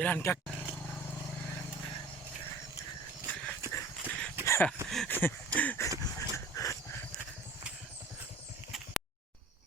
Jalan kaki.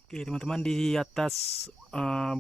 Oke teman-teman, di atas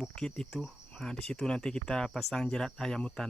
bukit itu, nah, di situ nanti kita pasang jerat ayam hutan.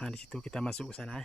Nah di situ kita masuk ke sana.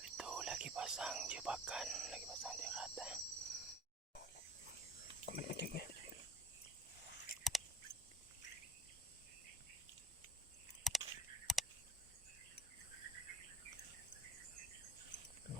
Itu lagi pasang jebakan, lagi pasang jerat.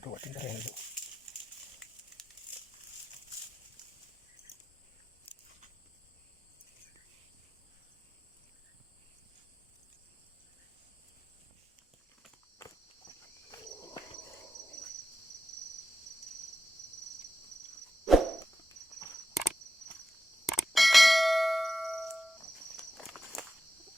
Tuh, tinggalin dulu.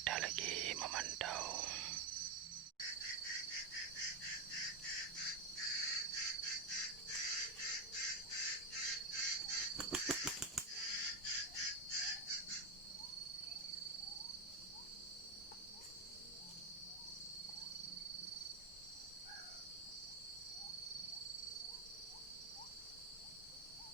Kita lagi memantau.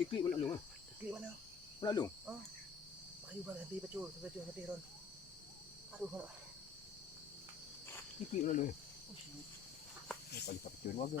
Iklik mana lu? Klik mana? Mana lu? Ayo bang, habis pecul habis ron. Aduh mana? Iklik mana lu? Ni pagi tak pecun warga.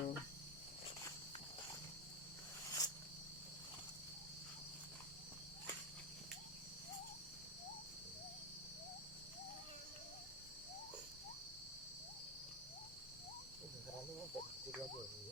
Kerana tak tidur aja ni.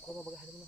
Kau mau bagah mana?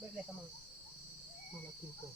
Baik sama. Mana tim kau?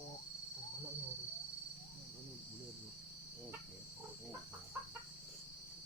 Oh, mana ni orang? Ini boleh dulu. Okey.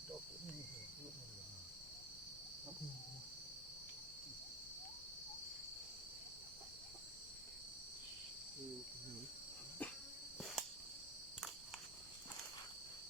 Tok ni. Apa ni?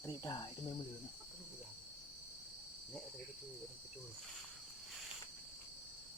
Ini dah, itu memang mula ni. Nek ada pecul.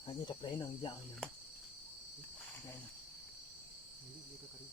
Hanya tak pernah nak hijau ni. Jangan. Ini ke kari.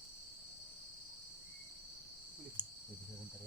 Boleh. Jadi kita rentar.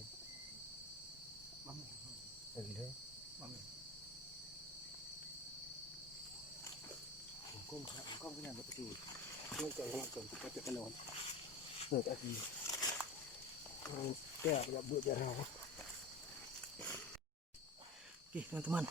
Mama. Lagi dah. Mama. Kau kena buat pecul. Kau tak lakukan kita tak kena. Tak ada. Ya, nak buat jarang. Okey teman-teman,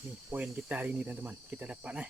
ni poin kita hari ni teman-teman. Kita dapat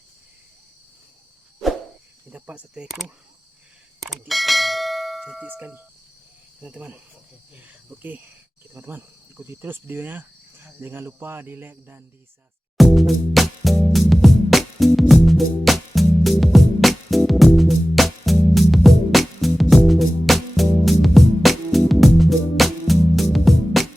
kita dapat satu ekor cantik sekali teman-teman. Okey teman-teman, ikuti terus videonya. Jangan lupa di like dan di subscribe.